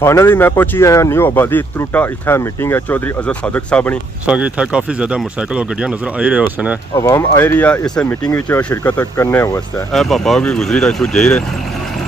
Finally میں پہنچی ہوں نیو آبادی تروٹا. اتنے میٹنگ ہے چودھری اظہر صادق صاحب نے. سانگی اتنے کافی زیادہ موٹر سائیکل اور گڈیاں نظر آئی رہے اس نے. عوام آئی رہی ہے اس میٹنگ میں شرکت کرنے واسطے. اے بابا بھی گزری رہے اتوں جائی رہے.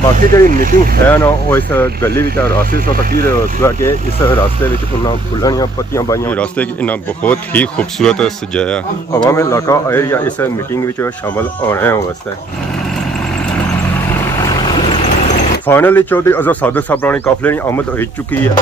باقی جی میٹنگ ہے نا وہ اس گلی راستے سے تقریر ہوا کہ اس راستے انہیں پھولوں دیا پتیاں پائیں. راستے کی انہیں بہت ہی خوبصورت سجایا. عوام علاقہ آئی رہی ہے اس میٹنگ میں شامل ہونے واسطے. فائنلی چودھری اظہر صادق صاحب نے قافلے کی آمد ہو چکی ہے.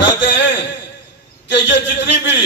کہتے ہیں کہ یہ جتنی بھی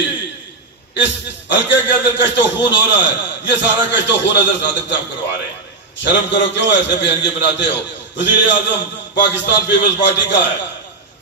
اس حلقے کے اندر کشت و خون ہو رہا ہے یہ سارا کشت و خون اظہر صادق صاحب کروا رہے ہیں. شرم کرو کیوں ایسے بیان کے بناتے ہو؟ وزیر اعظم پاکستان پیپلز پارٹی کا ہے.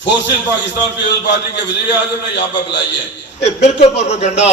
فورسز پاکستان پیپلز پارٹی کے وزیر اعظم نے یہاں پر بلائی ہے. یہ بالکل پروپیگنڈا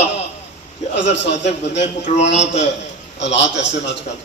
کہ اظہر صادق بندے پکڑوانا تو حالات ایسے نہ کر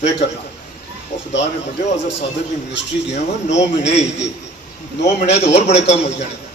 بے کرنا. اور خدا نے بندے اظہر صادق کی منسٹری گئے ہوئے 9 مہینے ہی گئے. 9 مہینے تو اور بڑے کم ہو جانے.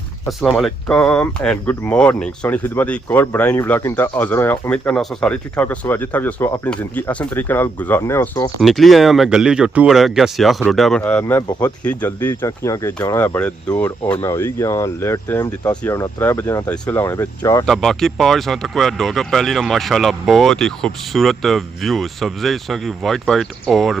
السلام علیکم اینڈ گڈ مارننگ. سونی خدمت ایک اور بڑائی نہیں بلاکنگ تا حاضر ہویا. امید کرنا سو سارے ٹھیک ٹھاک سو جتھا بھی سو اپنی زندگی احسن طریقے نال گزارنے ہو. سو نکلی آیا میں گلی جو ٹور ہے گیا سیاخ روڈا پر. میں بہت ہی جلدی چاکیاں کہ جانا ہے بڑے دور اور میں ہوئی گیا لیٹ ٹائم دیتا سی اپنا 3 بجے تا اس ویلے ہونے پہ 4 تا باقی پارٹ سان تک ڈوگا پہلی نا ماشاءاللہ بہت ہی خوبصورت ویو سبزے اس کی وائٹ اور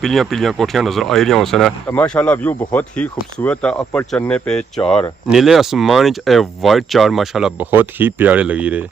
پیلیاں پیلیاں کوٹھیاں نظر آئی رہی ہیں اس نے. ماشاءاللہ ویو بہت ہی خوبصورت ہے. اوپر چڑھنے پہ 4 نیلے آسمان وائٹ 4 ماشاءاللہ بہت ہی پیارے لگی رہے.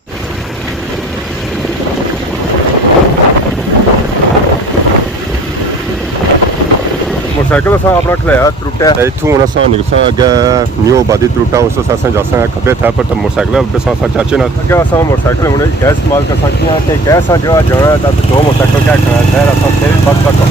موٹر سائیکل اصا اپنا کھلایا تروٹا اتوں ہوں اصا نکسا گیا نیو آبادی تروٹا. اس اصا جاسا کھبے تھے پر موٹر سائیکل بسا چاچے نہ اگے اصا موٹر سائیکل ہوں کیا استعمال کر سکتے ہیں کہ کیسا جگہ جانا ہے تب 2 موٹر سائیکل کیا کرنا ہے. خیر اصا پھر بس تک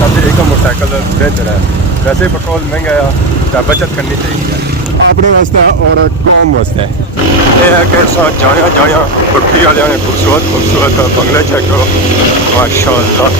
تب ایک موٹر سائیکل بہتر ہے. ویسے پیٹرول مہنگا ہے بچت کرنی چاہیے اپنے واسطے اور قوم واسطے. یہ ہے کہ جایا جایا پٹھی والے نے خوبصورت خوبصورت بنگلے چیک کرو ماشاء اللہ.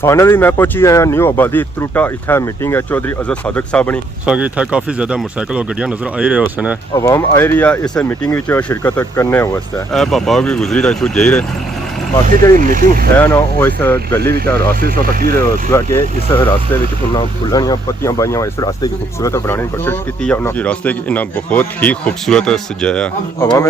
فائنلی میں پہنچی ہوں نیو آبادی تروٹا. اتنے میٹنگ ہے چودھری اظہر صادق صاحب نے. سانگی اتنے کافی زیادہ موٹر سائیکل اور گڈیاں نظر آئی رہے اس نے. عوام آئی رہی ہے اس میٹنگ میں شرکت کرنے واسطے. اے بابا بھی گزری رہے اتوں جائی رہے. باقی جی میٹنگ ہے نا وہ اس گلی راستے سے تقریر ہوا کہ اس راستے انہیں پھولوں دیا پتیاں پائیں. اس راستے کی خوبصورت بنانے کی کوشش کی ہے. راستے کی انہیں بہت ہی خوبصورت سجایا. عوام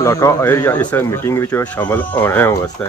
علاقہ آئی رہی ہے اس میٹنگ میں شامل ہونے واسطے.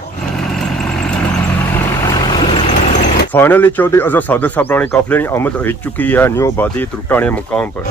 فائنلی چودھری اظہر صادق صاحب نے قافلے کی آمد ہو چکی ہے نیو آبادی تروٹا نے مقام پر.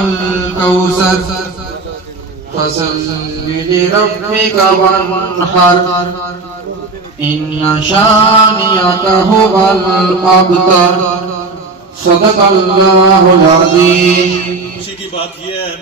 الكوثر فصل لربك وانحر إن شانئك هو الأبتر صدق الله العظيم. خوشی کی بات یہ ہے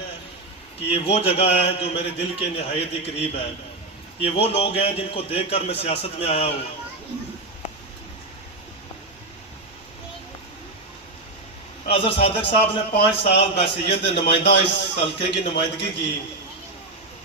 کہ یہ وہ جگہ ہے جو میرے دل کے نہایت ہی قریب ہے. یہ وہ لوگ ہیں جن کو دیکھ کر میں سیاست میں آیا ہوں. اظہر صادق صاحب نے 5 سال بحیثیت نمائندہ اس حلقے کی نمائندگی کی.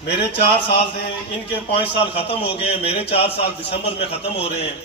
میرے 4 سال تھے، ان کے 5 سال ختم ہو گئے ہیں، میرے 4 سال دسمبر میں ختم ہو رہے ہیں.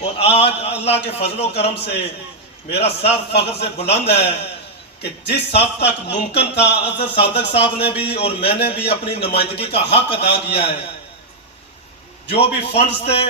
اور آج اللہ کے فضل و کرم سے میرا سر فخر سے بلند ہے کہ جس حد تک ممکن تھا اظہر صادق صاحب نے بھی اور میں نے بھی اپنی نمائندگی کا حق ادا کیا ہے. جو بھی فنڈز تھے،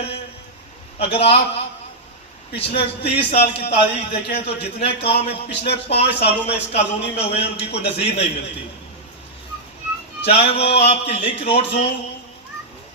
اگر آپ پچھلے 30 سال کی تاریخ دیکھیں تو جتنے کام پچھلے 5 سالوں میں اس کالونی میں ہوئے ہیں ان کی کوئی نظیر نہیں ملتی. چاہے وہ آپ کی لنک روڈز ہوں،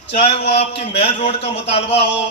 چاہے وہ آپ کی مین روڈ کا مطالبہ ہو،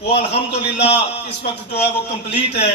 وہ الحمدللہ اس وقت جو ہے وہ کمپلیٹ ہے.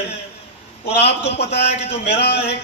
اور آپ کو پتہ ہے کہ جو میرا ایک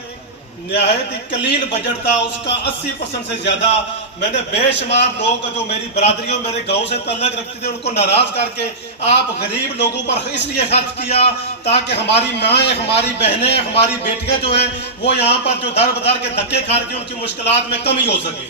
نہایت ہی قلیل بجٹ تھا اس کا 80% سے زیادہ میں نے بے شمار لوگ جو میری برادری اور میرے گاؤں سے تعلق رکھتے تھے ان کو ناراض کر کے آپ غریب لوگوں پر اس لیے خرچ کیا تاکہ ہماری مائیں، ہماری بہنیں، ہماری بیٹیاں جو ہیں وہ یہاں پر جو در بدر کے دھکے کھا رہی ہیں ان کی مشکلات میں کمی ہو سکے.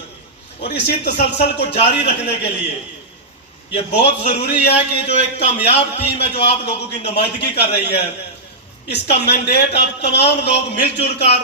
اور اسی تسلسل کو جاری رکھنے کے لیے یہ بہت ضروری ہے کہ جو ایک کامیاب ٹیم ہے جو آپ لوگوں کی نمائندگی کر رہی ہے، اس کا مینڈیٹ آپ تمام لوگ مل جل کر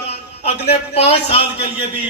اگلے 5 سال کے لیے بھی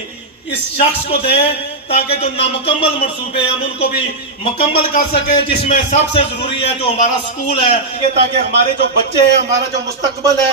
اس شخص کو دیں تاکہ جو نامکمل منصوبے ہم ان کو بھی مکمل کر سکیں، جس میں سب سے ضروری ہے جو ہمارا سکول ہے تاکہ ہمارے جو بچے ہیں، ہمارا جو مستقبل ہے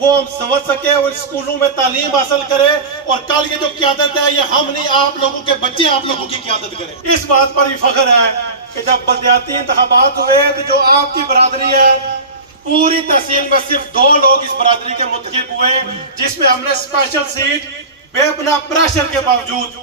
وہ ہم سمجھ سکیں اور اسکولوں میں تعلیم حاصل کریں. اور کل یہ جو قیادت ہے یہ ہم نہیں، آپ لوگوں کے بچے آپ لوگوں کی قیادت کریں. اس بات پر بھی فخر ہے کہ جب بلدیاتی انتخابات ہوئے تو جو آپ کی برادری ہے پوری تحصیل میں صرف 2 لوگ اس برادری کے منتخب ہوئے، جس میں ہم نے اسپیشل سیٹ بے پناہ پریشر کے باوجود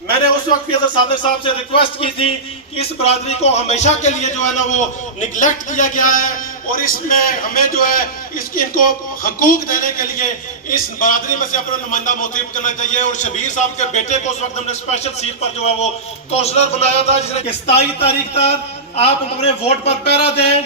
میں نے اس وقت بھی اظہر صادق صاحب سے ریکویسٹ کی تھی کہ اس برادری کو ہمیشہ کے لیے جو ہے نا وہ نگلیکٹ کیا گیا ہے اور اس میں ہمیں جو ہے ان کو حقوق دینے کے لیے اس برادری میں سے اپنا نمائندہ منتخب کرنا چاہیے. اور شبیر صاحب کے بیٹے کو اس وقت ہم نے اسپیشل سیٹ پر جو ہے وہ کونسلر بنایا تھا، جس نے 27 تاریخ تک آپ اپنے ووٹ پر پہرا دیں،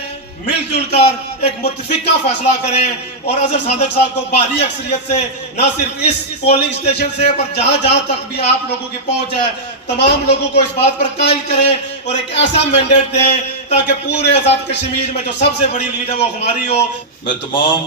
مل جل کر ایک متفقہ فیصلہ کریں اور اظہر صادق صاحب کو بھاری اکثریت سے نہ صرف اس پولنگ سٹیشن سے پر جہاں جہاں تک بھی آپ لوگوں کی پہنچ ہے تمام لوگوں کو اس بات پر قائل کریں اور ایک ایسا مینڈیٹ دیں تاکہ پورے آزاد کشمیر میں جو سب سے بڑی لیڈ ہے وہ ہماری ہو. میں تمام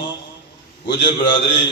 گجر برادری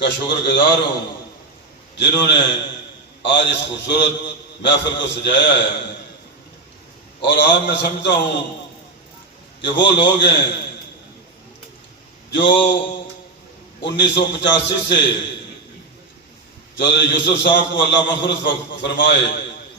کا شکر گزار ہوں جنہوں نے آج اس خوبصورت محفل کو سجایا ہے. اور آج میں سمجھتا ہوں کہ وہ لوگ ہیں جو 1985 سے چودھری یوسف صاحب کو اللہ مغفرت فرمائے،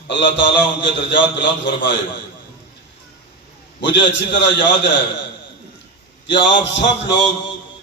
اللہ تعالیٰ ان کے درجات بلند فرمائے. مجھے اچھی طرح یاد ہے کہ آپ سب لوگ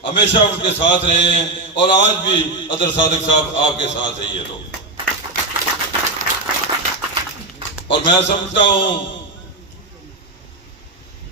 ہمیشہ ان کے ساتھ رہے ہیں اور آج بھی اظہر صادق صاحب آپ کے ساتھ ہیں. یہ لوگ اور میں سمجھتا ہوں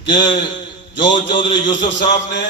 کہ جو چودھری یوسف صاحب نے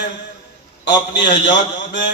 اپنی حیات میں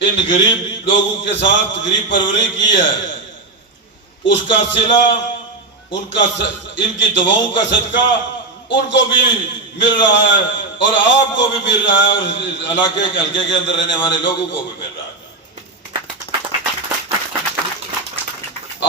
ان غریب لوگوں کے ساتھ غریب پروری کی ہے اس کا صلہ ان کی دعاؤں کا صدقہ ان کو بھی مل رہا ہے اور آپ کو بھی مل رہا ہے اور علاقے کے حلقے کے اندر رہنے والے لوگوں کو بھی مل رہا ہے.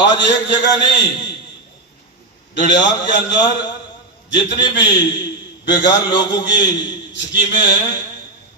آج ایک جگہ نہیں، ڈڈیال کے اندر جتنی بھی بیگار لوگوں کی سکیمیں ہیں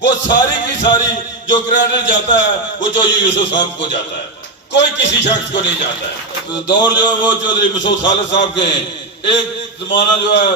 وہ ساری کی ساری جو کریڈٹ جاتا ہے وہ چودھری یوسف صاحب کو جاتا ہے، کوئی کسی شخص کو نہیں جاتا ہے. دور جو ہے وہ چودھری مسعود خالد صاحب کے ہیں، ایک زمانہ جو ہے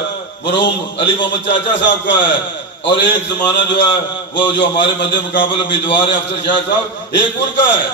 مرحوم علی محمد چاچا صاحب کا ہے اور ایک زمانہ جو ہے وہ جو ہمارے مد مقابل امیدوار ہے افسر شاہ صاحب ایک ان کا ہے.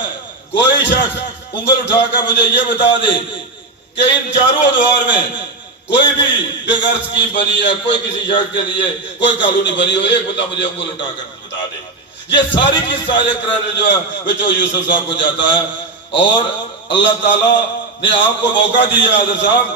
کوئی شخص انگل اٹھا کر مجھے یہ بتا دے کہ ان چاروں ادوار میں کوئی بھی بغیر سکیم بنی ہے، کوئی کسی شخص کے لیے کوئی کالونی بنی ہو، ایک بندہ مجھے انگل اٹھا کر بتا دے. یہ ساری کی سارے کریڈٹ جو ہے وہ چودھری یوسف صاحب کو جاتا ہے. اور اللہ تعالیٰ نے آپ کو موقع دیا ہے حضرت صاحب،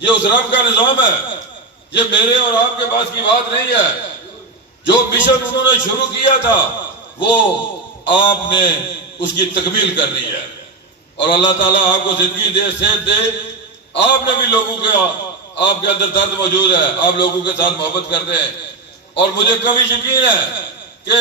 یہ اس رب کا نظام ہے، یہ میرے اور آپ کے پاس کی بات نہیں ہے. جو مشن انہوں نے شروع کیا تھا وہ آپ نے اس کی تکمیل کرنی ہے. اور اللہ تعالیٰ آپ کو زندگی دے، صحت دے. آپ نے بھی لوگوں کا، آپ کے اندر درد موجود ہے، آپ لوگوں کے ساتھ محبت کرتے ہیں. اور مجھے کبھی یقین ہے کہ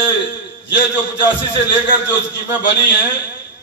یہ جو 85 سے لے کر جو اسکیمیں بنی ہیں،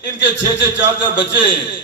ان کے 6 4 بچے ہیں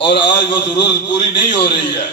اور آج وہ ضرورت پوری نہیں ہو رہی ہے.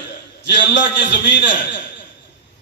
یہ اللہ کی زمین ہے،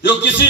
جو کسی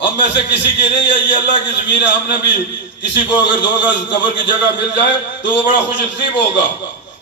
ہم میں سے کسی کی نہیں ہے، یہ اللہ کی زمین ہے. ہم نے بھی کسی کو اگر 2 گز قبر کی جگہ مل جائے تو وہ بڑا خوش نصیب ہوگا.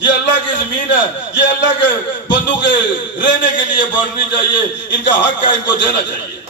یہ اللہ کی زمین ہے، یہ اللہ کے بندوں کے رہنے کے لیے بانٹنی چاہیے. ان کا حق ہے، ان کو دینا چاہیے.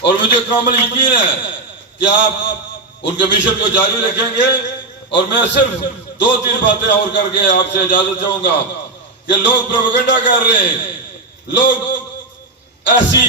اور مجھے کامل یقین ہے کہ آپ ان کے مشن کو جاری رکھیں گے. اور میں صرف 2-3 باتیں اور کر کے آپ سے اجازت چاہوں گا کہ لوگ پروپیگنڈا کر رہے ہیں، لوگ ایسی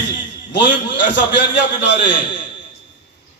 مہم، ایسا بیانیہ بنا رہے ہیں.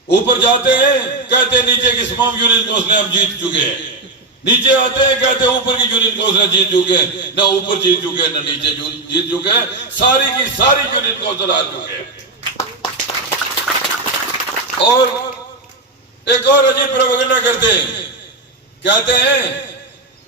اوپر جاتے ہیں کہتے ہیں نیچے کی تمام یونین کونسلیں ہم جیت چکے ہیں. نیچے آتے ہیں کہتے ہیں اوپر کی یونین کونسلیں جیت چکے ہیں. نہ اوپر جیت چکے ہیں نہ نیچے جیت چکے ہیں. ساری کی ساری یونین کونسل آ چکے ہیں. اور ایک اور عجیب پروپیگنڈا کرتے ہیں، کہتے ہیں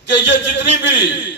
کہ یہ جتنی بھی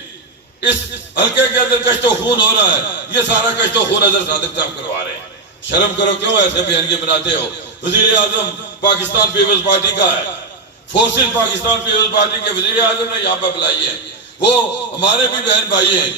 اس حلقے کے اندر کشت و خون ہو رہا ہے، یہ سارا کشت و خون اظہر صادق صاحب کروا رہے ہیں. شرم کرو، کیوں ایسے بیانیے بناتے ہو؟ وزیر اعظم پاکستان پیپلز پارٹی کا ہے، فورسز پاکستان پیپلز پارٹی کے وزیر اعظم نے یہاں پہ بلائی ہے. وہ ہمارے بھی بہن بھائی ہیں.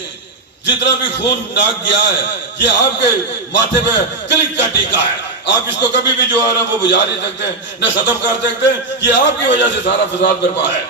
جتنا بھی خون ناک گیا ہے یہ آپ کے ماتھے پہ کلک کا ٹیکا ہے. آپ اس کو کبھی بھی جو ہے نا وہ بجھا نہیں سکتے، نہ ختم کر سکتے. یہ آپ کی وجہ سے سارا فساد برپا ہے.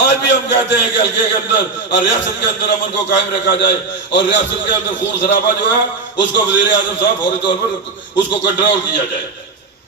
آج بھی ہم کہتے ہیں کہ حلقے کے اندر اور ریاست کے اندر امن کو قائم رکھا جائے، اور ریاست کے اندر خون خرابہ جو ہے اس کو وزیر اعظم صاحب فوری طور پر اس کو کنٹرول کیا جائے،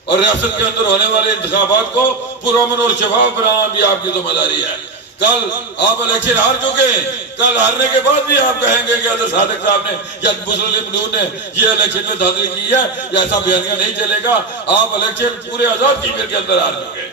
اور ریاست کے اندر ہونے والے انتخابات کو پرامن اور شفاف بنانا بھی آپ کی ذمہ داری ہے. کل آپ الیکشن ہار چکے ہیں، کل ہارنے کے بعد بھی آپ کہیں گے کہ اظہر صادق صاحب نے یا مسلم لیگ نون نے یہ الیکشن میں دھاندلی کی ہے، یا ایسا بیانیہ نہیں چلے گا. آپ الیکشن پورے آزاد کشمیر کے اندر ہار چکے ہیں.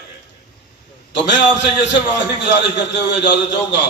تو میں آپ سے یہ صرف آخری گزارش کرتے ہوئے اجازت چاہوں گا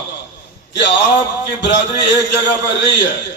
کہ آپ کی برادری ایک جگہ پر نہیں ہے،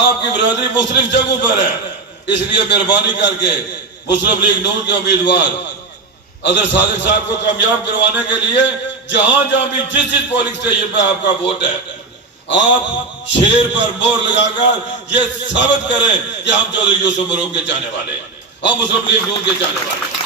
آپ کی برادری مختلف جگہوں پر ہے. اس لیے مہربانی کر کے مسلم لیگ نون کے امیدوار اظہر صادق صاحب کو کامیاب کروانے کے لیے جہاں جہاں بھی جس پولنگ اسٹیشن پہ آپ کا ووٹ ہے، آپ شیر پر مور لگا کر یہ ثابت کریں کہ ہم چودھری یوسف مرحوم کے چاہنے والے ہیں، ہم مسلم لیگ نون کے چاہنے والے ہیں.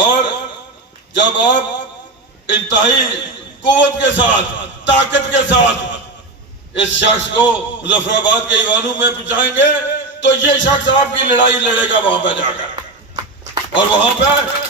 اور جب آپ انتہائی قوت کے ساتھ، طاقت کے ساتھ اس شخص کو مظفر آباد کے ایوانوں میں پہنچائیں گے تو یہ شخص آپ کی لڑائی لڑے گا وہاں پہ جا کر، اور وہاں پہ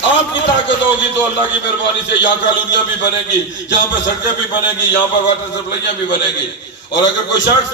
آپ کی طاقت ہوگی تو اللہ کی مہربانی سے یہاں کالونیاں بھی بنے گی، یہاں پہ سڑکیں بھی بنے گی، یہاں پر واٹر سپلائیاں بھی بنے گی. اور اگر کوئی شخص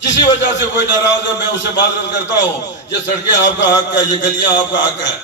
کسی وجہ سے کوئی ناراض ہے، میں اسے معذرت کرتا ہوں. یہ سڑکیں آپ کا حق ہے، یہ گلیاں آپ کا حق ہے.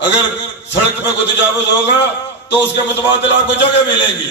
اگر سڑک میں کوئی تجاوز ہوگا تو اس کے متبادل آپ کو جگہ ملیں گی.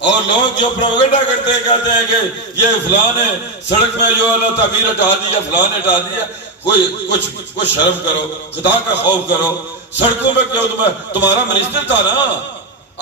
اور لوگ جو پروپیگنڈا کرتے ہیں، کہتے ہیں کہ یہ فلاں نے سڑک میں جو ہے نا تعمیر ہٹا دیا، فلاں نے ہٹا دیا. کچھ شرم کرو، خدا کا خوف کرو. سڑکوں میں کیوں تمہارا منسٹر تھا نا،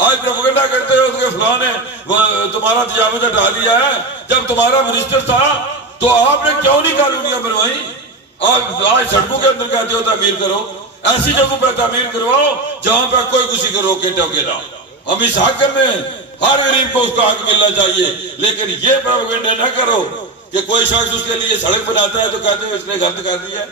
آج پروپیگنڈا کرتے ہو کہ فلاں نے تمہارا تجاوز ہٹا دیا ہے. جب تمہارا منسٹر تھا تو آپ نے کیوں نہیں کالونیاں بنوائی؟ آپ آج سڑکوں کے اندر کہتے ہو تعمیر کرو. ایسی جگہوں پہ تعمیر کرواؤ جہاں پہ کوئی کسی کو روکے ٹوکے نہ. ہم اس حق میں ہر غریب کو اس کا حق ملنا چاہیے، لیکن یہ پروپیگنڈا نہ کرو کہ کوئی شخص اس کے لیے سڑک بناتا ہے تو کہتے ہیں اس نے غلط کر دیا.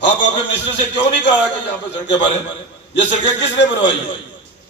آپ اپنے منسٹر سے کیوں نہیں کہا کہ یہاں پہ سڑکیں بنے؟ یہ سڑکیں کس نے بنوائی ہے؟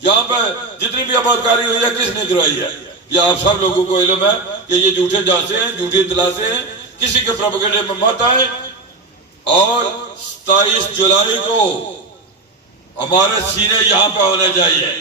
یہاں پہ جتنی بھی آبادکاری ہوئی ہے کس نے کروائی ہے؟ یہ آپ سب لوگوں کو علم ہے کہ یہ جھوٹے جانچے ہیں، جھوٹی اطلاعیں ہیں. کسی کے پروپیگنڈے میں مت آئیں. اور 27 جولائی کو ہمارے سینے یہاں پہ ہونے چاہیے.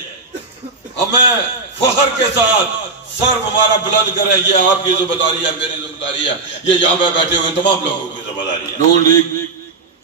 ہمیں فخر کے ساتھ سر ہمارا بلند کریں. یہ آپ کی ذمہ داری ہے، میری ذمہ داری ہے، یہ یہاں پہ بیٹھے ہوئے تمام لوگوں کی ذمہ داری ہے. نون لیگ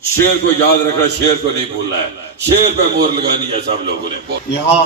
شیر کو یاد رکھنا، شیر کو نہیں بھولنا ہے، شیر پہ مور لگانی ہے سب لوگوں نے. یہاں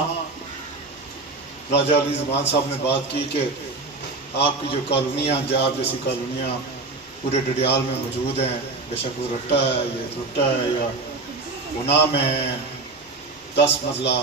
راجہ علی زمان صاحب نے بات کی کہ آپ کی جو کالونیاں، جاب جیسی کالونیاں پورے ڈڈیال میں موجود ہیں، بے شک وہ رٹا ہے، یہ تھوٹا ہے، یا گناہ میں 10 مرلہ.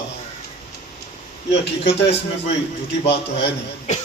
یہ حقیقت ہے، اس میں کوئی جھوٹی بات تو ہے نہیں.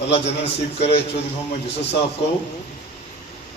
اللہ جنرل نصیب کرے چودھری محمد یوسف صاحب کو،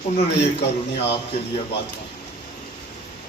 انہوں نے یہ کالونیاں آپ کے لیے بات کی.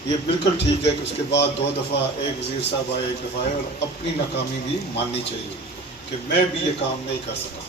یہ بالکل ٹھیک ہے کہ اس کے بعد 2 دفعہ ایک وزیر صاحب آئے، ایک دفعہ آئے، اور اپنی ناکامی بھی ماننی چاہیے کہ میں بھی یہ کام نہیں کر سکا.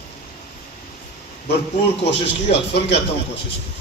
بھرپور کوشش کی، الفاً کہتا ہوں کوشش کی،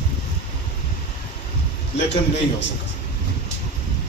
لیکن نہیں ہو سکا.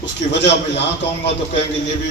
اس کی وجہ میں یہاں کہوں گا تو کہیں گے یہ بھی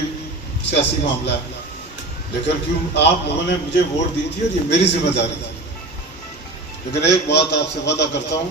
سیاسی معاملہ ہے، لیکن کیوں آپ لوگوں نے مجھے ووٹ دی تھی اور یہ میری ذمہ داری تھی. لیکن ایک بات آپ سے وعدہ کرتا ہوں،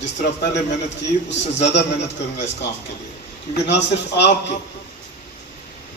جس طرح پہلے محنت کی اس سے زیادہ محنت کروں گا اس کام کے لیے، کیونکہ نہ صرف آپ کے،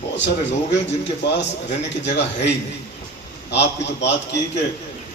بہت سارے لوگ ہیں جن کے پاس رہنے کی جگہ ہے ہی نہیں. آپ کی تو بات کی کہ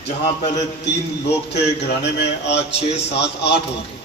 جہاں پہلے 3 لوگ تھے گھرانے میں، آج 6 7 8 ہو گئے،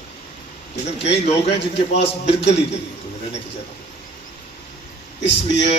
لیکن کئی لوگ ہیں جن کے پاس بالکل ہی نہیں رہنے کی جگہ. اس لیے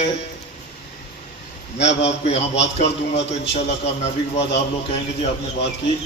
میں اب آپ کو یہاں بات کر دوں گا تو انشاءاللہ کامیابی کے بعد آپ لوگ کہیں گے جی آپ نے بات کی.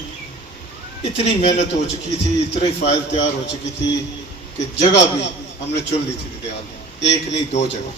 اتنی محنت ہو چکی تھی، اتنی فائل تیار ہو چکی تھی کہ جگہ بھی ہم نے چن لی تھی ڈڈیال میں، 1 نہیں 2 جگہ.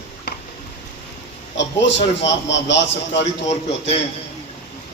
اب بہت سارے معاملات سرکاری طور پہ ہوتے ہیں،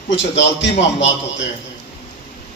کچھ عدالتی معاملات ہوتے ہیں،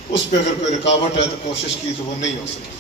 اس پہ اگر کوئی رکاوٹ ہے تو کوشش کی تو وہ نہیں ہو سکی.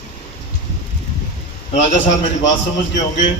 راجہ صاحب میری بات سمجھ گئے ہوں گے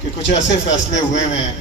کہ کچھ ایسے فیصلے ہوئے ہیں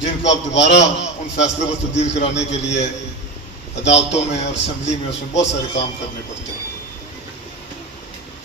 جن کو اب دوبارہ ان فیصلوں کو تبدیل کرانے کے لیے عدالتوں میں اور اسمبلی میں اس میں بہت سارے کام کرنے پڑتے ہیں.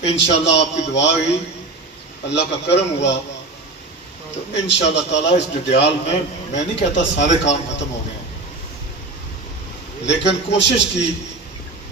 انشاءاللہ آپ کی دعا ہوئی، اللہ کا کرم ہوا تو انشاءاللہ تعالیٰ اس ڈڈیال میں نہیں کہتا سارے کام ختم ہو گئے ہیں، لیکن کوشش کی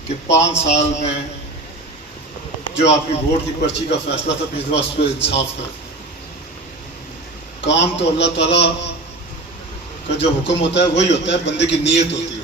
کہ 5 سال میں جو آپ کی ووٹ کی پرچی کا فیصلہ تھا پچھلی بار اس پہ انصاف کر. کام تو اللہ تعالیٰ کا جو حکم ہوتا ہے وہی ہوتا ہے، بندے کی نیت ہوتی ہے.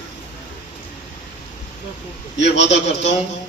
یہ وعدہ کرتا ہوں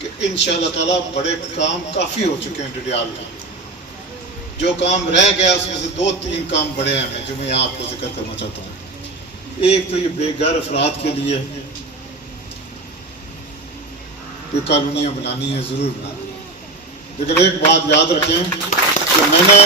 کہ انشاءاللہ تعالیٰ بڑے کام کافی ہو چکے ہیں ڈڈیال میں. جو کام رہ گیا اس میں سے 2-3 کام بڑے ہیں جو میں یہاں آپ کو ذکر کرنا چاہتا ہوں. ایک تو یہ بے گھر افراد کے لیے کوئی کالونیاں بنانی ہے، ضرور بنانی ہے، لیکن ایک بات یاد رکھیں کہ میں نے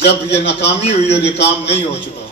جب یہ ناکامی ہوئی اور یہ کام نہیں ہو چکا،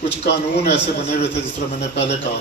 کچھ قانون ایسے بنے ہوئے تھے جس طرح میں نے پہلے کہا،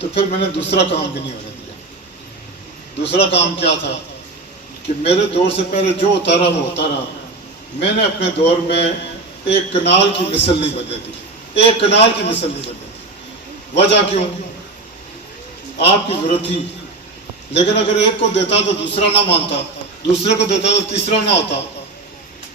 تو پھر میں نے دوسرا کام بھی نہیں ہونے دیا. دوسرا کام کیا تھا کہ میرے دور سے پہلے جو ہوتا رہا وہ ہوتا رہا. میں نے اپنے دور میں ایک کنال کی مثل نہیں بدلی تھی، ایک کنال کی مثل نہیں بدلی تھی. وجہ کیوں؟ آپ کی ضرورت تھی، لیکن اگر ایک کو دیتا تو دوسرا نہ مانتا، دوسرے کو دیتا تو تیسرا نہ ہوتا.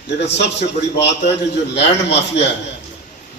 لیکن سب سے بڑی بات ہے کہ جو لینڈ مافیا ہے،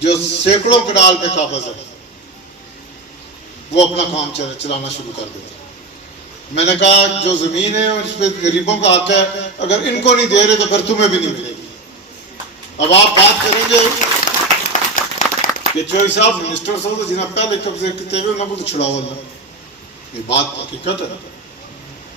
جو سینکڑوں کنال پہ قابض ہے، وہ اپنا کام چلانا شروع کر دیتا. میں نے کہا جو زمین ہے اس پہ غریبوں کا حق ہے، اگر ان کو نہیں دے رہے تو پھر تمہیں بھی نہیں ملے گی. اب آپ بات کریں گے کہ چوہی صاحب منسٹر صاحب تو جنہیں پہلے قبضے کتے ہوئے انہوں کو تو چھڑاؤ اللہ، یہ بات حقیقت ہے.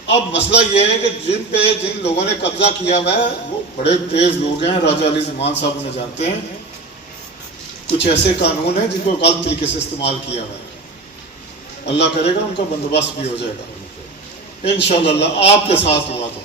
اب مسئلہ یہ ہے کہ جن لوگوں نے قبضہ کیا ہوا ہے وہ بڑے تیز لوگ ہیں. راجہ علی زمان صاحب انہیں جانتے ہیں. کچھ ایسے قانون ہیں جن کو غلط طریقے سے استعمال کیا ہوا ہے. اللہ کرے گا ان کا بندوبست بھی ہو جائے گا انشاءاللہ. اللہ آپ کے ساتھ ہوا تو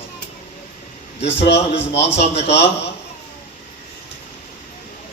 جس طرح علی زمان صاحب نے کہا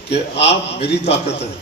کہ آپ میری طاقت ہے،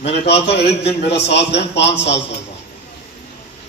میں نے کہا تھا ایک دن میرا ساتھ دیں 5 سال دوں گا.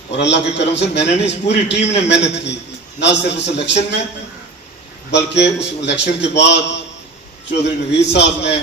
اور اللہ کے کرم سے میں نے نہیں، اس پوری ٹیم نے محنت کی، نہ صرف اس الیکشن میں بلکہ اس الیکشن کے بعد چودھری نوید صاحب نے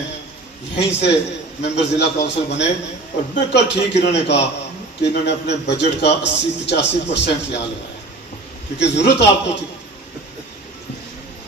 یہیں سے ممبر ضلع کونسل بنے اور بالکل ٹھیک انہوں نے کہا کہ انہوں نے اپنے بجٹ کا 80-85% یہاں لگایا کیونکہ ضرورت آپ کو تھی.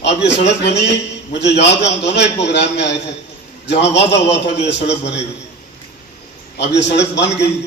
اب یہ سڑک بنی، مجھے یاد ہے ہم دونوں ایک پروگرام میں آئے تھے جہاں وعدہ ہوا تھا کہ یہ سڑک بنے گی. اب یہ سڑک بن گئی.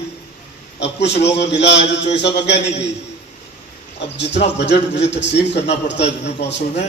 اب کچھ لوگوں کو ملا ہے جو چوہی صاحب آگے نہیں گئی. اب جتنا بجٹ مجھے تقسیم کرنا پڑتا ہے جنوبی کونسل میں،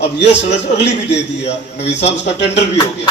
اب یہ سڑک اگلی بھی دے دی ہے نوید صاحب، اس کا ٹینڈر بھی ہو گیا.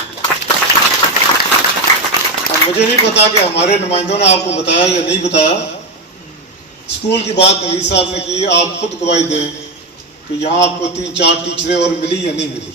اب مجھے نہیں پتا کہ ہمارے نمائندوں نے آپ کو بتایا یا نہیں بتایا. اسکول کی بات نوید صاحب نے کی، آپ خود گواہی دیں کہ یہاں آپ کو 3-4 ٹیچریں اور ملی یا نہیں ملی.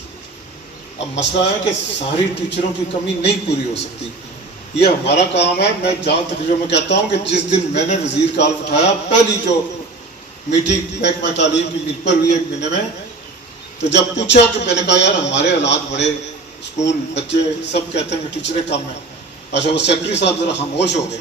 اب مسئلہ ہے کہ ساری ٹیچروں کی کمی نہیں پوری ہو سکتی. یہ ہمارا کام ہے. میں جہاں تقریروں میں کہتا ہوں کہ جس دن میں نے وزیر کال اٹھایا، پہلی جو میٹنگ محکمہ تعلیم کی میٹ پر ہوئی 1 مہینے میں، تو جب پوچھا کہ میں نے کہا یار ہمارے حالات بڑے، اسکول بچے سب کہتے ہیں کہ ٹیچریں کم ہیں. اچھا وہ سیکرٹری صاحب ذرا خاموش ہو گئے،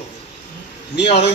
نہیں آنے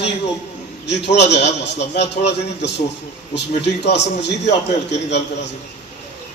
جی تھوڑا جا ہے مسئلہ. میں تھوڑا جا نہیں دسو اس میٹنگ کا اصل مجید ہی آپ نے ہلکے نہیں گل کرنا سی.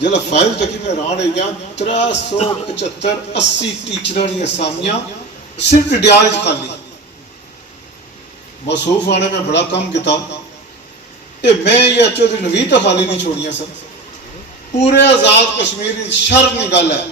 جلا فائل تک میں ران ہے گیا 375-80 ٹیچروں کی اسامیاں صرف ڈڈیال خالی موصوف آنے میں بڑا کم کتا میں یہ اچھو دی نوی تو خالی نہیں چھوڑیاں سب پورے آزاد کشمیر شرم نگل ہے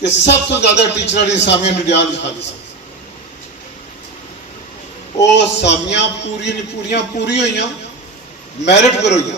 کہ سب تو زیادہ ٹیچروں کی اسامیاں ڈڈیال خالی سب وہ اسامیاں پوری ہوئی میرٹ پر ہوئی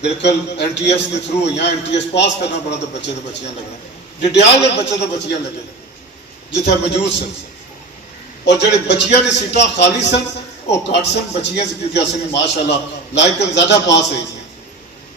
بالکل این ٹی ایس کے تھرو ہوئی این ٹی ایس پاس کرنا پڑا تو بچے تو بچیاں لگے ڈڈیال میں بچے تو بچیاں لگے جتھے موجود سن اور جڑے بچیاں کی سیٹاں خالی سن وہ کٹ سن بچیاں سے کیونکہ اصل ماشاء اللہ لائکن زیادہ پاس ہوئی تھی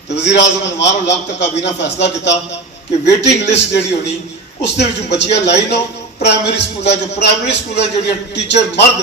تو وزیر اعظم انوار الحق تک کابینہ فیصلہ کیتا کہ ویٹنگ لسٹ جڑی ہونی اس نے جو بچیاں لائی نو پرائمری سکول ہے جو پرائمری سکول ہے جڑی ٹیچر مرد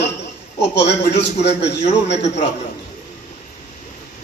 وہ پوے مڈل سکول میں بھیجی جڑو انہیں کوئی پرابلم نہیں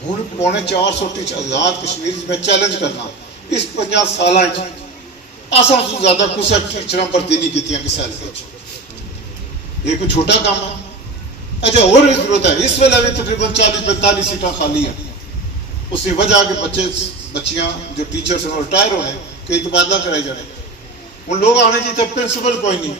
ہوں 450 ٹیچر آزاد کشمیر میں چیلنج کرنا اس 50 سالہ آسان سے زیادہ کچھ ٹیچراں بھرتی نہیں کیتیاں کسی حلقے یہ کوئی چھوٹا کام ہے اچھا اور ضرورت ہے اس ویلے بھی تقریباً 40-45 سیٹاں خالی ہیں اس کی وجہ کہ بچیاں جو ٹیچرس ہیں وہ ریٹائر ہونے کئی تبادلہ کرائی جانے ان لوگ آنے جی تھے پرنسپل کوئی نہیں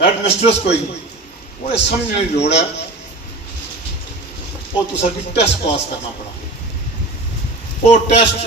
ہیڈ مسٹرس کوئی نہیں انہیں سمجھنے کی لوڑ ہے وہ تو سب ٹیسٹ پاس کرنا پڑا وہ ٹیسٹ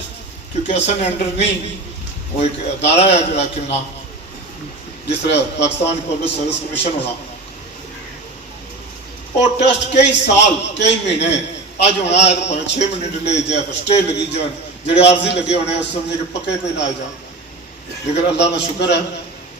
کیونکہ اصل انڈر نہیں وہ ایک ادارہ ہے جو رکھنا جس طرح پاکستان پبلک سروس کمیشن ہونا وہ ٹیسٹ کئی سال کئی مہینے آج ہونا ہے تو 6 مہینے ڈلے جائے پھر سٹے لگی جان جڑے عارضی لگے ہونے اس سمجھے کہ پکے کوئی نہ آ جان لیکن اللہ کا شکر ہے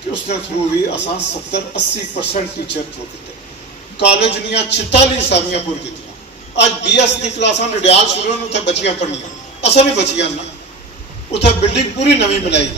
کہ اس نے تھرو بھی آسان 70-80% ٹیچر تھرو کیتے کالج نیا 46 اسامیاں پور کی آج بی ایس کی کلاساں ڈڈیال شروع ہونے اتنے بچیاں پڑھنیاں اصل بھی بچیاں نا اتنے بلڈنگ پوری نوی بنائی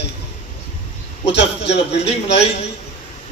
اتنے جب بلڈنگ بنائی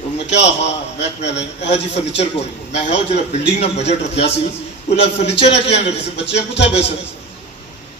میں کیا ہاں محکمہ لیں جی فرنیچر کو میں ہوں جب بلڈنگ نے بجٹ رکھا سی انہیں فرنیچر نے کیا رکھی سی بچیاں کتنے بے سکتے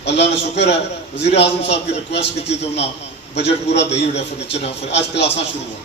اللہ نے شکر ہے وزیر اعظم صاحب کی ریکویسٹ کی تھی تو انہیں بجٹ پورا دے اڑیا فرنیچر پھر آج کلاساں شروع ہو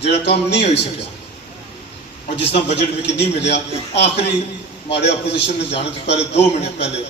جڑا کام نہیں ہوئی سکیا اور جس طرح بجٹ میں نہیں ملیا آخری ہمارے اپوزیشن نے جانے سے پہلے 2 مہینے پہلے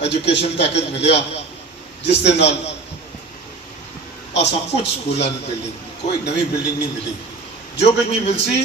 ایجوکیشن پیکج ملیا جس کے نال آسان کچھ سکولوں نے بلڈنگ کوئی نوی بلڈنگ نہیں ملی جو کچھ بھی مل سی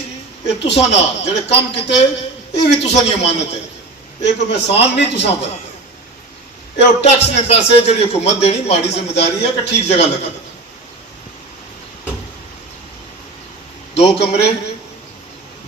یہ تساں نہ جڑے کام کیتے یہ بھی تساں کی امانت ہے یہ کوئی احسان نہیں تساں پر یہ ٹیکس نے پیسے جڑی حکومت دینی ماڑی ذمہ داری ہے کہ ٹھیک جگہ لگا 2 کمرے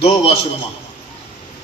2 واش روم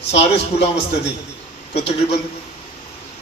سارے سکولوں واسطے دی کہ تقریباً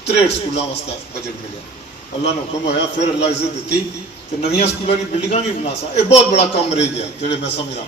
63 سکولوں واسطے بجٹ ملیا اللہ نے حکم ہویا پھر اللہ عزت دیتی کہ نویاں سکولوں کی بلڈنگاں بھی بنا سا یہ بہت بڑا کام رہ گیا جڑے میں سمجھ رہا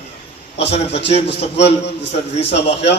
اصل بچے مستقبل جس طرح وزیر صاحب آخیا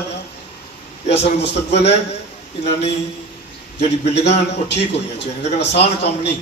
یہ اصل مستقبل ہے انہوں نے جڑی بلڈنگاں وہ ٹھیک ہونی چاہیے لیکن آسان کام نہیں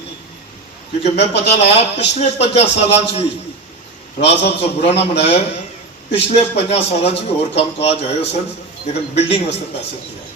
کیونکہ میں پتہ لایا پچھلے 50 سالوں بھی راز صاحب سے برا نہ منایا پچھلے 50 سالوں بھی اور کام کاج ہوئے سر لیکن بلڈنگ واسطے پیسے دیا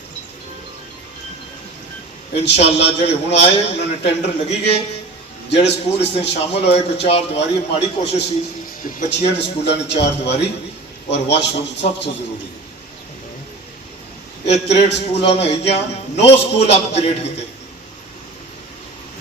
انشاءاللہ جڑے ہوں آئے انہوں نے ٹینڈر لگی گئے جڑے سکول اس دن شامل ہوئے کہ 4 دیواری ماڑی کوشش تھی کہ بچیاں نے سکولوں نے 4 دیواری اور واش روم سب سے ضروری یہ 63 سکولوں نے ہوئی 9 سکول اپ گریڈ کیتے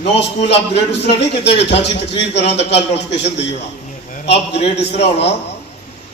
9 سکول اپ گریڈ اس طرح نہیں کیتے کہ تھاچی تقریر کرنا تو کل نوٹیفکیشن دی ہونا اپ گریڈ اس طرح ہونا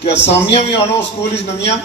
کہ اسامیاں بھی آنا سکول نویاں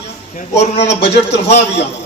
اور انہوں نے بجٹ تنخواہ بھی آنا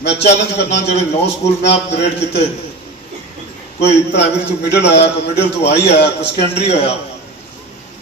میں چیلنج کرنا جڑے 9 سکول میں اپ گریڈ کیتے کوئی پرائمری تو مڈل آیا کوئی مڈل تو آئی آیا کوئی سیکنڈری آیا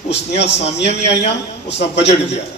اس نے اسامیاں بھی آئیاں اس نے بجٹ بھی آیا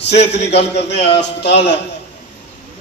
صحت کی گل کرنے آیا اسپتال ہے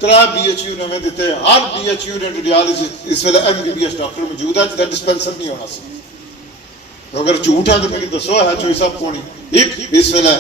3 BHU نویں دیتے ہر BHU نے ڈڈیال اس ویلے MBBS ڈاکٹر موجود ہے جہاں ڈسپینسر نہیں ہونا سی اگر جھوٹ ہے تو میری دسو ہے چوئی صاحب کونی ایک اس ویلے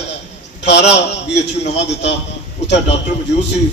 18 BHU نواں دیتا اتنا ڈاکٹر موجود سی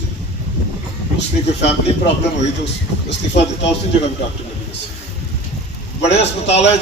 اس نے کوئی فیملی پرابلم ہوئی تو استعفیٰ دیتا اس نے جگہ بھی ڈاکٹر لگی سی بڑے اسپتال ہے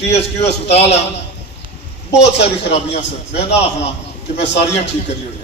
THQ اسپتال ہے بہت ساری خرابیاں سر میں نہ آخنا کہ میں ساریاں ٹھیک کری ہوئی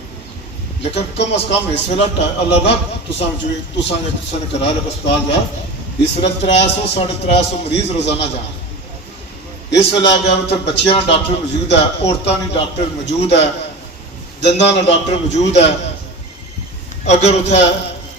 لیکن کم از کم اس ویلے اللہ نہ تساں نے کرا لے اسپتال جا اس ویلے 300-350 مریض روزانہ جان اس ویلے اگر اتنے بچیاں ڈاکٹر موجود ہے عورتوں نے ڈاکٹر موجود ہے دنداں نے ڈاکٹر موجود ہے اگر اتنے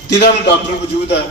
دلاں نے ڈاکٹر موجود ہے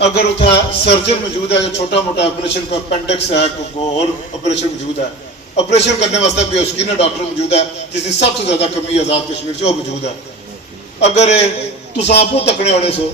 اگر اتنا سرجن موجود ہے جو چھوٹا موٹا آپریشن کو اپینڈکس ہے کوئی اور آپریشن موجود ہے آپریشن کرنے واسطے بھی اسکین ڈاکٹر موجود ہے جس کی سب سے زیادہ کمی آزاد کشمیر جو موجود ہے اگر تسا آپ تکنے والے سو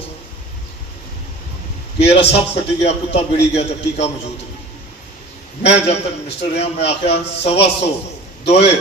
کہ یہ سب کٹی گیا کتا بڑی گیا تو ٹیکہ موجود نہیں میں جب تک منسٹر رہا میں آخیا 125 دوئے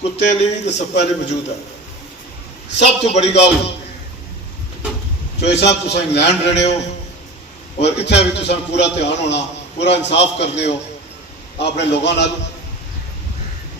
کتے لی تو سب پہلے موجود ہے سب تو بڑی گال چوئی صاحب تسا انگلینڈ رہنے ہو اور اتنے بھی تسا پورا دھیان ہونا پورا انصاف کرنے ہو اپنے لوگوں نال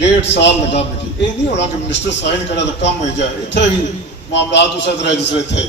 1.5 سال لگا مجھے یہ نہیں ہونا کہ منسٹر سائن کرا تو کم ہو جائے اتنے بھی معاملات اس طرح جس طرح تھے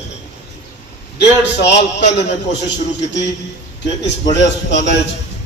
1.5 سال پہلے میں کوشش شروع کی تھی کہ اس بڑے اسپتال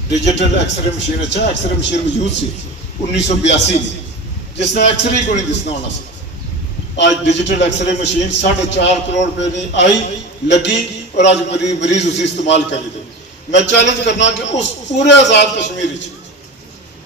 ڈیجیٹل ایکس رے مشین اچھا ایکس رے مشین موجود سی 1982 جس نے ایکس رے کو نہیں دسنا ہونا سی آج digital X ray machine 4.5 crore روپے نہیں آئی لگی اور آج مریض اسی استعمال کری دے میں چیلنج کرنا کہ اس پورے آزاد کشمیر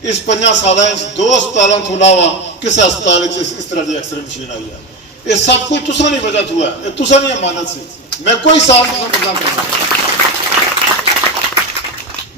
اس 5 سالہ 2 اسپتالوں تو علاوہ کسی اسپتال اس طرح کی ایکس رے مشین آئی ہے یہ سب کچھ تسا نہیں وجہ ہوا ہے یہ تسا نہیں امانت سے میں کوئی سال تسا کرنا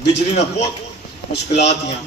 بجلی نہ بہت مشکلات ہیں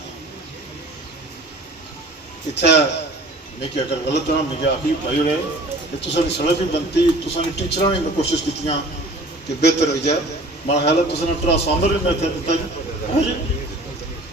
اتنا میں کہ اگر غلط ہوں میں آخری بھائی رہے کہ تسا نے سڑک بھی بنتی تسا نے ٹیچر نے کوشش کی کہ بہتر ہو جائے مارا خیال ہے تسا نے ٹرانسفارمر بھی میں دیتا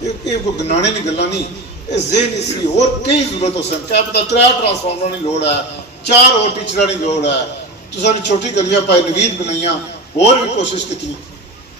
یہ کوئی گنانے نہیں گلا نہیں یہ ذہن اس لیے اور کئی ضرورت ہو سکتا کیا پتا 3 ٹرانسفارمر نہیں لوڑ ہے 4 اور ٹیچر نہیں لوڑ ہے تسا نے چھوٹی گلیاں پائی نوید بنائیاں اور بھی کوشش کی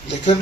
لیکن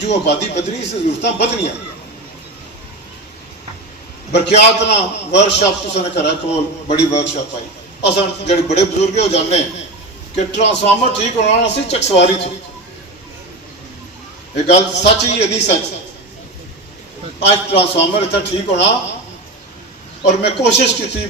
جو آبادی بدنی سے ضرورتیں بدنیاں برقیات نہ ورکشاپ تسا نے کرا کول بڑی ورکشاپ آئی اصل جڑے بڑے بزرگ ہو جانے کہ ٹرانسفارمر ٹھیک ہونا سی چکسواری تھی یہ گل سچ ہی ہے نہیں سچ آج ٹرانسفارمر اتنا ٹھیک ہونا اور میں کوشش کی تھی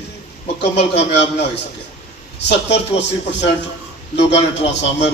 مکمل کامیاب نہ ہو سکے 70 to 80% لوگوں نے ٹرانسفارمر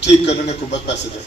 ٹھیک کرنے نے حکومت پیسے دے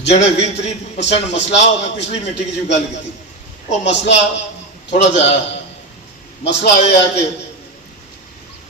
جڑے 20-30% مسئلہ اور میں پچھلی میٹنگ کی جو گل کی تھی وہ مسئلہ تھوڑا جا ہے مسئلہ یہ ہے کہ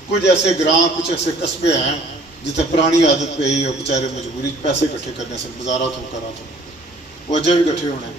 کچھ ایسے گراں کچھ ایسے قصبے ہیں جتنے پرانی عادت پہ ہی اور بیچارے مجبوری پیسے اکٹھے کرنے سے گزارا تو کرا تو وجہ بھی اکٹھے ہونے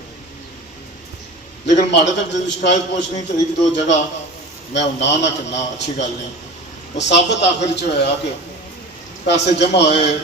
لیکن ماڑے تک جب شکایت پہنچنی تو 1-2 جگہ میں نہ کرنا اچھی گل نہیں وہ ثابت آخر چ ہوا کہ پیسے جمع ہوئے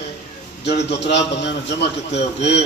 جڑے 2-3 بندے نے جمع کیتے ہو گئے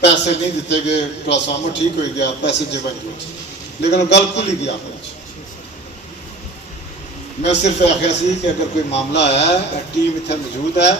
پیسے نہیں دیتے گئے ٹرانسفارمر ٹھیک ہو گیا پیسے جمع نہیں ہوئے لیکن وہ گل کھلی گیا آخر میں صرف آخیا سی کہ اگر کوئی معاملہ ہے ٹیم اتنے موجود ہے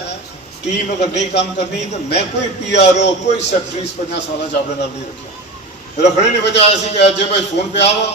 ٹیم اگر نہیں کام کرنی تو میں کوئی PRO کوئی سیکٹری 50 سالہ چاپڑے نال نہیں رکھا رکھنے کی وجہ ایسی کہ جی بھائی فون پہ آوا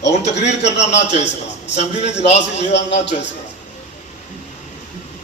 اور ان تقریر کرنا نہ چاہیے سکا اسمبلی نے اجلاس ہی لیا نہ چاہیے سکا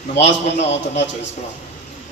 نماز پڑھنا ہو تو نہ چاہیے سکا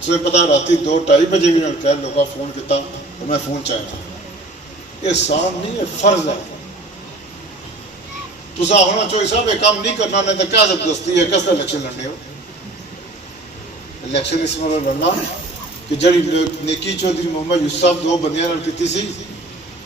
تمہیں پتا راتی 2-2:30 بجے بھی کہہ لوگا فون کیتا تو میں فون چاہتا یہ سام نہیں یہ فرض ہے تسا ہونا چاہیے صاحب یہ کام نہیں کرنا نہیں تو کیا زبردستی ہے کس طرح الیکشن لڑنے ہو الیکشن اس میں لڑنا کہ جڑی نیکی چودھری محمد یوسف 2 بندیاں نال کیتی سی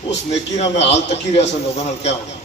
اس نیکی نہ میں حال تک ہی رہا سا لوگوں نال کیا ہونا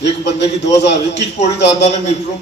ایک بندے کی 2021 پوڑی دا آدھا نے میرپروں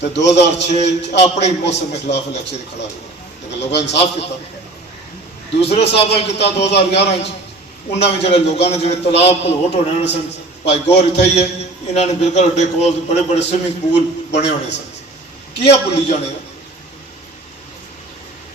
تو 2006 اپنے موسم کے خلاف الیکشن کھڑا ہوا لیکن لوگوں انصاف کیتا دوسرے صاحب نے کیتا 2011 انہوں نے جڑے لوگوں نے جڑے تالاب کو ووٹ ہونے سن بھائی گور اتنا ہی ہے انہوں نے بالکل اڈے کول بڑے بڑے سوئمنگ پول بنے ہونے سن کیا بھولی جانے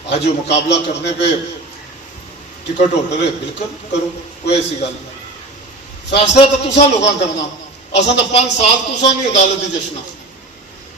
آج جو مقابلہ کرنے پہ ٹکٹ ہولڈر ہے بالکل کرو کوئی ایسی گل نہیں فیصلہ تو تسا لوگاں کرنا اصل تو 5 سال تسا نہیں عدالت کی جشنا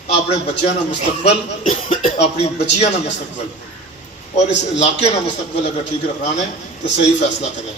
اپنے بچیاں نہ مستقبل اپنی بچیاں نہ مستقبل اور اس علاقے نہ مستقبل اگر ٹھیک رکھنا ہے تو صحیح فیصلہ کرے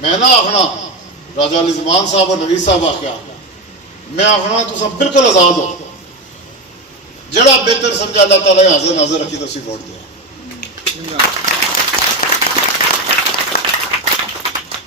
میں نہ آخنا راجہ علی زمان صاحب اور نوید صاحب آخیا میں آخنا تسا بالکل آزاد ہو جڑا بہتر سمجھا اللہ تعالیٰ حاضر ناظر رکھی تو اسی ووٹ دیا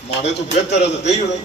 مارے تو بہتر ہے تو دے ہی ہونا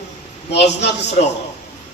موازنہ کس طرح ہونا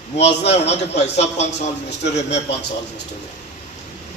موازنہ ہونا کہ بھائی صاحب 5 سال منسٹر ہے میں 5 سال منسٹر ہے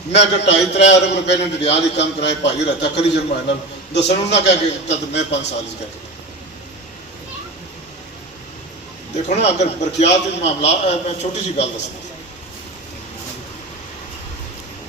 میں اگر 2.5-3 ارب روپے نے ڈریال ہی کام کرائے پائی رہتا کری جن مائنر دسن انہوں نے کہا کہ میں 5 سال ہی کہتا دیکھو نا اگر برقیات معاملہ میں چھوٹی سی گل دسنا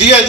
DIG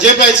JPIC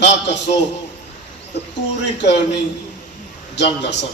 نہ کرسو تو پوری کرنی جنگ لڑسا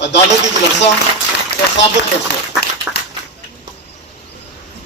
عدالت کی لڑسا تو ثابت کرسو.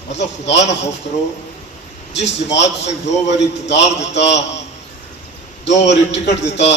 مطلب خدا نہ خوف کرو. جس جماعت سے 2 باری اقتدار دیتا 2 باری ٹکٹ دیتا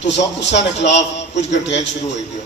تو اس کے خلاف کچھ گھنٹے شروع ہوئی گیا.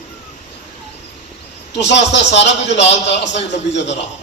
تو سارا کچھ لال تھا اصا لبی جاتا رہا.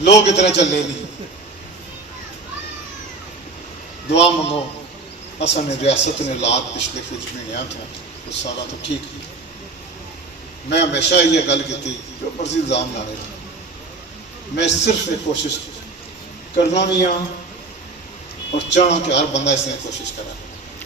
لوگ اتنے چلے نہیں. دعا منگو اصا نے ریاست نے لات پچھلے کچھ مہینوں تھا کچھ سالہ تو ٹھیک نہیں. میں ہمیشہ یہ گل کی جو مرضی الزام نہ رہے. میں صرف ایک کوشش کرنا بھی ہاں اور چاہوں کہ ہر بندہ اس نے کوشش کرے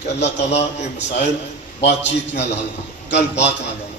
کہ اللہ تعالیٰ یہ مسائل بات چیت نہ لال گل بات نہ لال.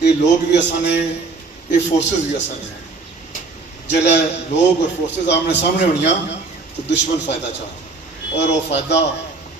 یہ لوگ بھی اصا نے یہ فورسز بھی اصا نے جلے لوگ اور فورسز آمنے سامنے ہونیاں تو دشمن فائدہ چاہ اور وہ فائدہ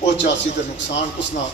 وہ چاسی تو نقصان کس نہ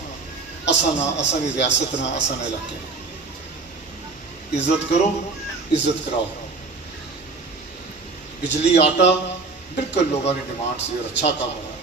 اصا نہ اصا نہیں ریاست نہ اصا نہ علاقے. عزت کرو عزت کراؤ. بجلی آٹا بالکل لوگوں نے ڈیمانڈ سی اور اچھا کام ہوا.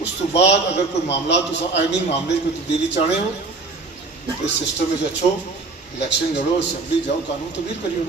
اس تو بعد اگر کوئی معاملات تو آئینی معاملے کوئی تبدیلی چاہنے ہو تو اس سسٹم میں اچھو الیکشن لڑو اسمبلی جاؤ قانون تبدیل کریو.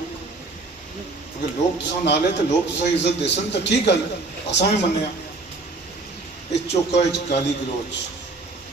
اگر لوگ تو نہ لے تو لوگ تو عزت دے سن تو ٹھیک گل اصا بھی منیا. یہ چوکا گالی گلوچ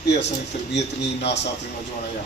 یہ اصل تربیت نہیں نہ اصا اپنی نوجوان یا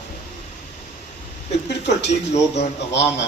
یہ بالکل ٹھیک لوگ ہیں عوام ہے.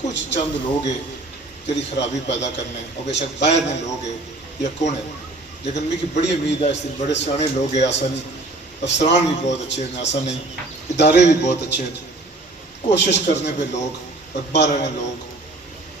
کچھ چند لوگ ہیں جی خرابی پیدا کرنے اور بے شک باہر نے لوگ ہیں یا کون ہے. لیکن میری بڑی امید ہے اس دن بڑے سیانے لوگ ہیں. ایسا نہیں افسران بھی بہت اچھے ہیں ایسا نہیں ادارے بھی بہت اچھے ہیں. کوشش کرنے پہ لوگ اخبار نے لوگ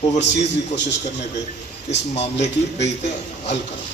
اوورسیز بھی کوشش کرنے پہ اس معاملے کی بہتر حل کرو.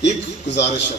ایک گزارش ہے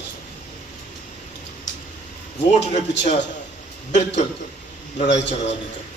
ووٹ نے پیچھے بالکل لڑائی جھگڑا نہیں کرنا.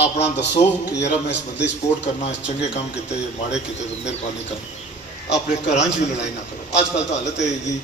اپنا دسو کہ یار میں اس بندے سپورٹ کرنا اس چنگے کام کیتے یا ماڑے کیتے تو مہربانی کرنا. اپنے گھر بھی لڑائی نہ کرو. آج کل تو حالت ہے جی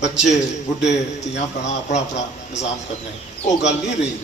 بچے بڈھے تیاں پڑھا اپنا اپنا نظام کرنے. وہ گل نہیں رہی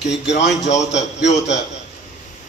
کہ گراں جاؤ تو بے ہوتا ہے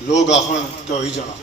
لوگ آخر تو ہی جانا.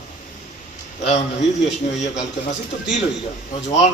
نوید یش نے یہ گل کرنا سی تبدیل ہوئی ہے. نوجوان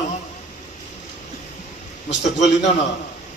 مستقبل ہی نہ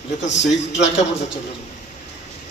لیکن صحیح ٹریک پر سے چل رہے ہیں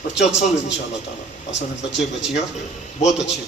اور 4 سال ان شاء اللہ تعالیٰ اصل میں بچے بچیاں بہت اچھے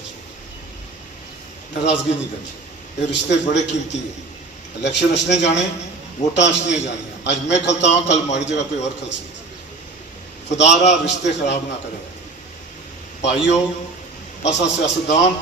ناراضگی نہیں کرنی. یہ رشتے بڑے قیمتی ہیں. الیکشن اشنے جانے ووٹاں اشنے جانی. آج میں کھلتا ہوں کل ہماری جگہ کوئی اور کھل سکتا. خدا را رشتے خراب نہ کرے. بھائیو اصا سیاستدان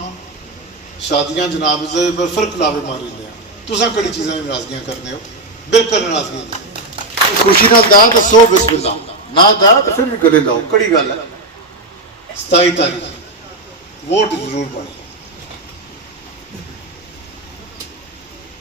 شادیاں جناب پر فرق لاوے ماری لیا. تساں کڑی چیزیں ناراضگیاں کرنے ہو بالکل ناراضگی نہیں. خوشی نہ دا تو 100 بسم اللہ نہ دا تو پھر بھی گلے لاؤ. کڑی گل ہے 27 تاریخ ووٹ ضرور پڑے.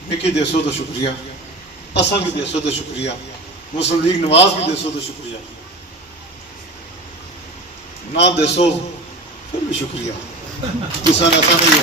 مکی دیسو تو شکریہ اصا بھی دیسو تو شکریہ مسلم لیگ نواز بھی دیسو تو شکریہ نہ دیسو پھر بھی شکریہ. کسان ایسا نہیں ہے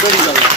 کڑی گل ہے.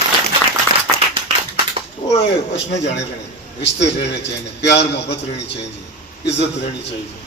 وہ اشنے جانے رہنے رشتے رہنے چاہیے پیار محبت رہنی چاہیے عزت رہنی چاہیے.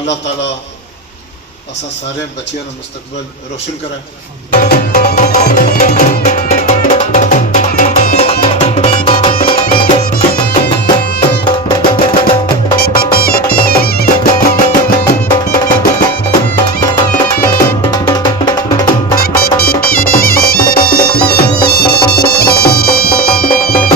اللہ تعالیٰ اساں سارے بچیاں کا مستقبل روشن کرے.